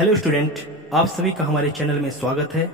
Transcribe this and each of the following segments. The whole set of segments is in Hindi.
हेलो स्टूडेंट, आप सभी का हमारे चैनल में स्वागत है।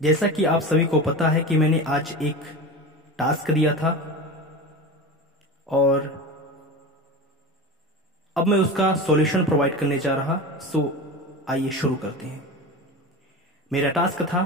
जैसा कि आप सभी को पता है कि मैंने आज एक टास्क दिया था और अब मैं उसका सॉल्यूशन प्रोवाइड करने जा रहा। सो आइए शुरू करते हैं। मेरा टास्क था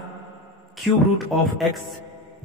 cube root of x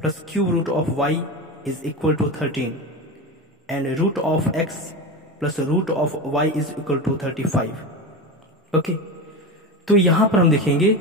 plus cube root of y is equal to 13 and root of x plus root of y is equal to 35। Okay, तो यहां पर हम देखेंगे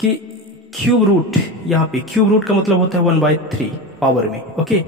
कि क्यूब रूट, यहां पे क्यूब रूट का मतलब होता है 1/3 पावर में। ओके,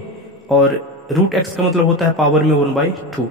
और रूट एक्स का मतलब होता है पावर में 1/2।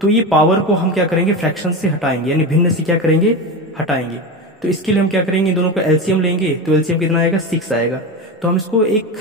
तो ये पावर को हम क्या करेंगे, फ्रैक्शन से हटाएंगे, यानी भिन्न से क्या करेंगे, हटाएंगे। तो इसके लिए हम क्या करेंगे, दोनों का एलसीएम लेंगे। तो एलसीएम कितना आएगा, 6 आएगा। तो हम इसको एक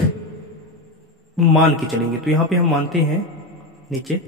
मान के चलेंगे। तो यहां पे हम मानते हैं, नीचे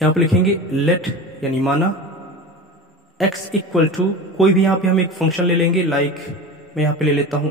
यहां पे लिखेंगे लेट, यानी माना x इक्वल टू, कोई भी यहां पे हम एक फंक्शन ले लेंगे। लाइक मैं यहां पे ले लेता हूं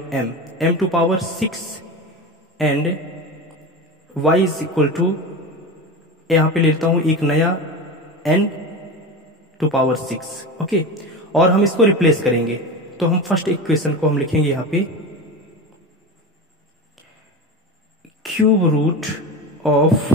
m to power 6 and y is equal to, यहां पे ले लेता हूं एक नया n टू पावर 6। ओके, और हम इसको रिप्लेस करेंगे। तो हम फर्स्ट इक्वेशन को हम लिखेंगे यहां पे क्यूब रूट ऑफ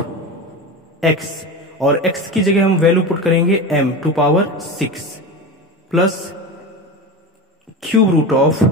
x, और x की जगह हम वैल्यू पुट करेंगे m to power 6 plus cube root of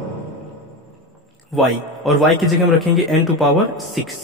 y, और y की जगह हम रखेंगे n to power 6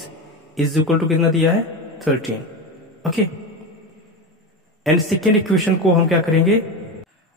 is equal to कितना दिया है, 13। ओके, एंड सेकेंड इक्वेशन को हम क्या करेंगे,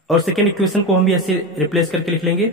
और सेकेंड इक्वेशन को हम भी ऐसे रिप्लेस करके लिख लेंगे।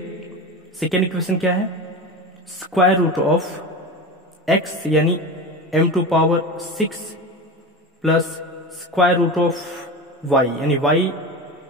सेकेंड इक्वेशन क्या है, स्क्वायर रूट ऑफ x यानी m to power 6 plus square root of y यानी y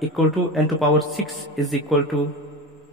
equal to n to power 6 is equal to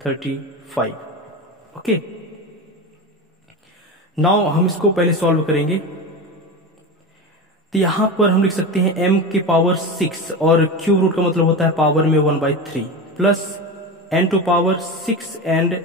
35। Okay, now हम इसको पहले सॉल्व करेंगे। तो यहां पर हम लिख सकते हैं m के पावर 6, और क्यूब रूट का मतलब होता है पावर में 1/3 plus n to power 6 and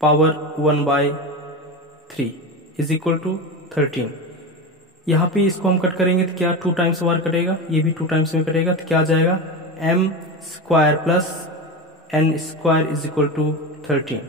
power 1/3 is equal to 13। यहां पे इसको हम कट करेंगे तो क्या 2 टाइम्स बार कटेगा, ये भी 2 टाइम्स में कटेगा। तो क्या आ जाएगा, m square plus n square is equal to 13।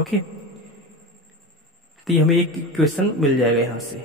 Okay, तो हमें एक इक्वेशन मिल जाएगा यहां से।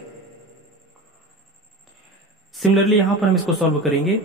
सिमिलरली यहां पर हम इसको सॉल्व करेंगे।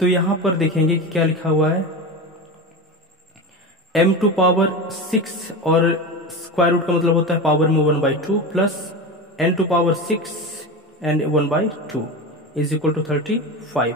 तो यहां पर देखेंगे कि क्या लिखा हुआ है, m टू पावर 6, और स्क्वायर रूट का मतलब होता है पावर में 1/2 plus n to power 6 and 1/2 is equal to 35।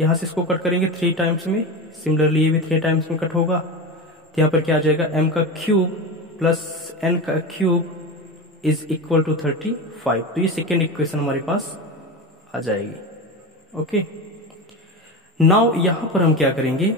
यहां से इसको कट करेंगे 3 टाइम्स में। सिमिलरली ये भी 3 टाइम्स में कट होगा। तो यहां पर क्या आ जाएगा, m का क्यूब प्लस n का क्यूब इज इक्वल टू 35। तो ये सेकेंड इक्वेशन हमारे पास आ जाएगी। ओके, नाउ यहां पर हम क्या करेंगे,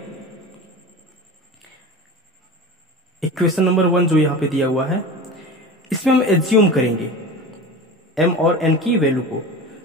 इक्वेशन नंबर 1 जो यहां पे दिया हुआ है, इसमें हम एज्यूम करेंगे m और n की वैल्यू को।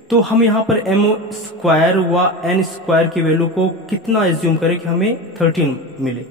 तो हम यहां पर m स्क्वायर व n स्क्वायर की वैल्यू को कितना एज्यूम करें कि हमें 13 मिले।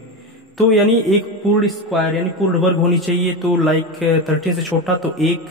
तो यानी एक पूर्ण स्क्वायर यानी पूर्ण वर्ग होनी चाहिए। तो लाइक 13 से छोटा तो 1,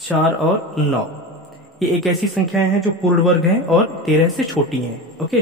4 और 9, ये एक ऐसी संख्याएं हैं जो पूर्ण वर्ग हैं और 13 से छोटी हैं। ओके,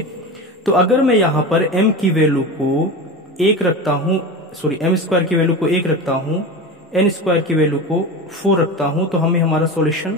तो अगर मैं यहां पर m की वैल्यू को 1 रखता हूं, सॉरी m स्क्वायर की वैल्यू को 1 रखता हूं, n स्क्वायर की वैल्यू को 4 रखता हूं, तो हमें हमारा सॉल्यूशन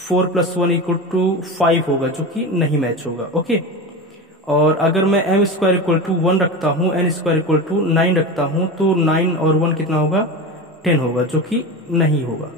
4 + 1 इक्वल टू 5 होगा, जो कि नहीं मैच होगा। ओके, और अगर मैं m स्क्वायर इक्वल टू 1 रखता हूं, n स्क्वायर इक्वल टू 9 रखता हूं, तो 9 और 1 कितना होगा, 10 होगा, जो कि नहीं होगा,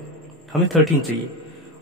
हमें 13 चाहिए।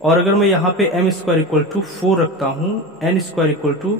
और अगर मैं यहाँ पे m स्क्वायर इक्वल टू 4 रखता हूं, n स्क्वायर इक्वल टू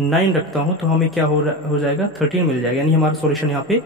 9 रखता हूं, तो हमें क्या हो जाएगा, 13 मिल जाएगा, यानी हमारा सॉल्यूशन यहाँ पे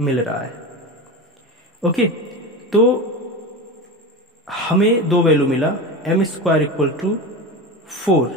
मिल रहा है। ओके, तो हमें 2 वैल्यू मिला, m square equal to 4,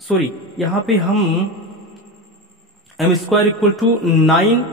sorry यहां पे हम m स्क्वायर इक्वल टू 9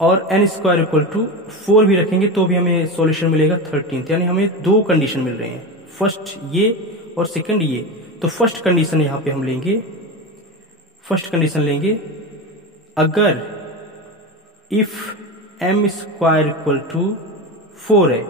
और n स्क्वायर इक्वल टू 4 भी रखेंगे तो भी हमें सॉल्यूशन मिलेगा 13। यानी हमें 2 कंडीशन मिल रहे हैं, फर्स्ट ये और सेकंड ये। तो फर्स्ट कंडीशन यहां पे हम लेंगे, फर्स्ट कंडीशन लेंगे, अगर if m square equal to 4 है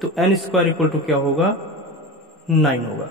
तो n स्क्वायर इक्वल टू क्या होगा, 9 होगा।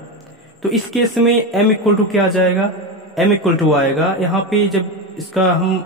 तो इस केस में m इक्वल टू क्या आ जाएगा, m इक्वल टू आएगा यहाँ पे जब इसका हम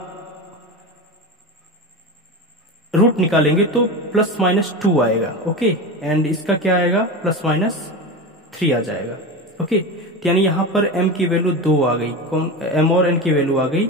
रूट निकालेंगे तो +-2 आएगा। ओके, एंड इसका क्या आएगा, +-3 आ जाएगा। ओके, तो यानी यहां पर m की वैल्यू 2 आ गई, कौन, m और n की वैल्यू आ गई।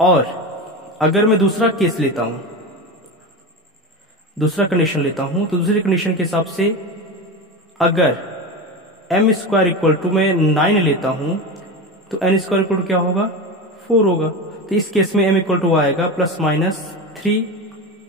और अगर मैं दूसरा केस लेता हूं, दूसरा कंडीशन लेता हूं, तो दूसरी कंडीशन के हिसाब से अगर m² इक्वल टू मैं 9 लेता हूं तो n² इक्वल टू क्या होगा, 4 होगा। तो इस केस में m इक्वल टू आएगा +-3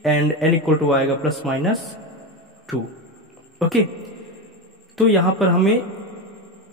एंड n इक्वल टू आएगा +-2। ओके, तो यहां पर हमें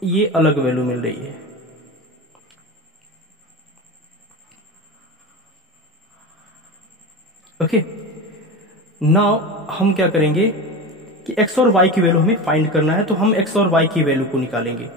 ये अलग वैल्यू मिल रही है। ओके, नाउ हम क्या करेंगे कि x और y की वैल्यू हमें फाइंड करना है, तो हम x और y की वैल्यू को निकालेंगे।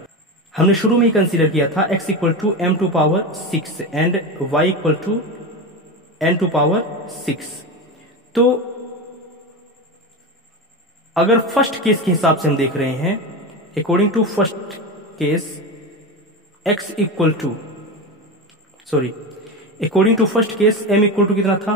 हमने शुरू में ही कंसीडर किया था x equal to m⁻6 and y equal to n⁻6। तो अगर फर्स्ट केस के हिसाब से हम देख रहे हैं, according to first case x equal to according to first case m equal to कितना था,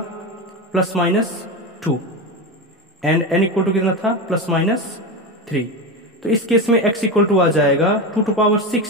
+-2 एंड n इक्वल टू कितना था, +-3। तो इस केस में x इक्वल टू आ जाएगा 2⁻6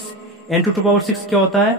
एंड 2⁻6 क्या होता है,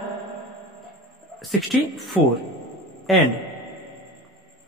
64 एंड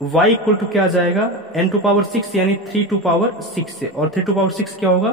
y इक्वल टू क्या आ जाएगा, n⁻6 यानी 3⁻6 और 3⁻6 क्या होगा,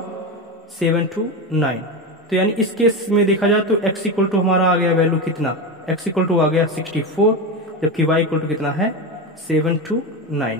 7-9। तो यानी इस केस में देखा जाए तो x इक्वल टू हमारा आ गया वैल्यू कितना, x इक्वल टू आ गया 64, जबकि y इक्वल टू कितना है, 7-9।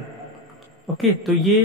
ओके, तो ये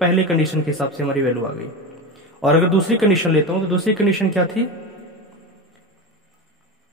पहले कंडीशन के हिसाब से हमारी वैल्यू आ गई। और अगर दूसरी कंडीशन लेता हूं तो दूसरी कंडीशन क्या थी,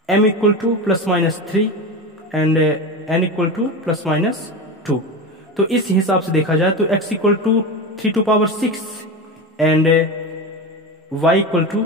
m equal to +-3 and n equal to +-2। तो इस हिसाब से देखा जाए तो x equal to 3⁻6 and y equal to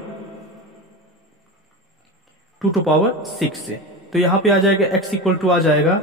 2⁻6। तो यहां पे आ जाएगा x इक्वल टू आ जाएगा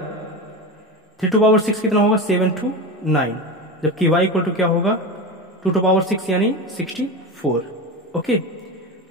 3⁻6 कितना होगा, 7-9, जबकि y इक्वल टू क्या होगा, 2⁻6 यानी 64। ओके,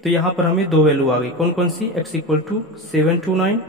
तो यहां पर हमें दो वैल्यू आ गई, कौन कौन सी, x इक्वल टू 7-9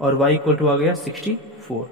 और y इक्वल टू आ गया 64।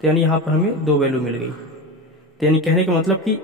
तो यानी यहां पर हमें दो वैल्यू मिल गई। तो यानी कहने का मतलब कि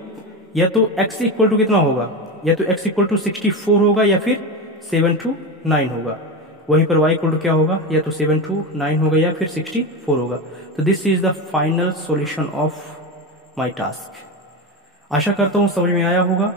या तो x इक्वल टू कितना होगा, या तो x इक्वल टू 64 होगा या फिर 7-9 होगा। वहीं पर y इक्वल टू क्या होगा, या तो 7-9 होगा या फिर 64 होगा। तो this is the final solution of my task. आशा करता हूं समझ में आया होगा।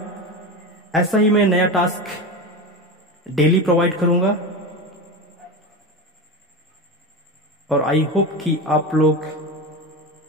ऐसा ही मैं नया टास्क डेली प्रोवाइड करूंगा और आई होप कि आप लोग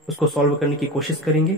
उसको सॉल्व करने की कोशिश करेंगे।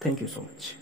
Thank you so much.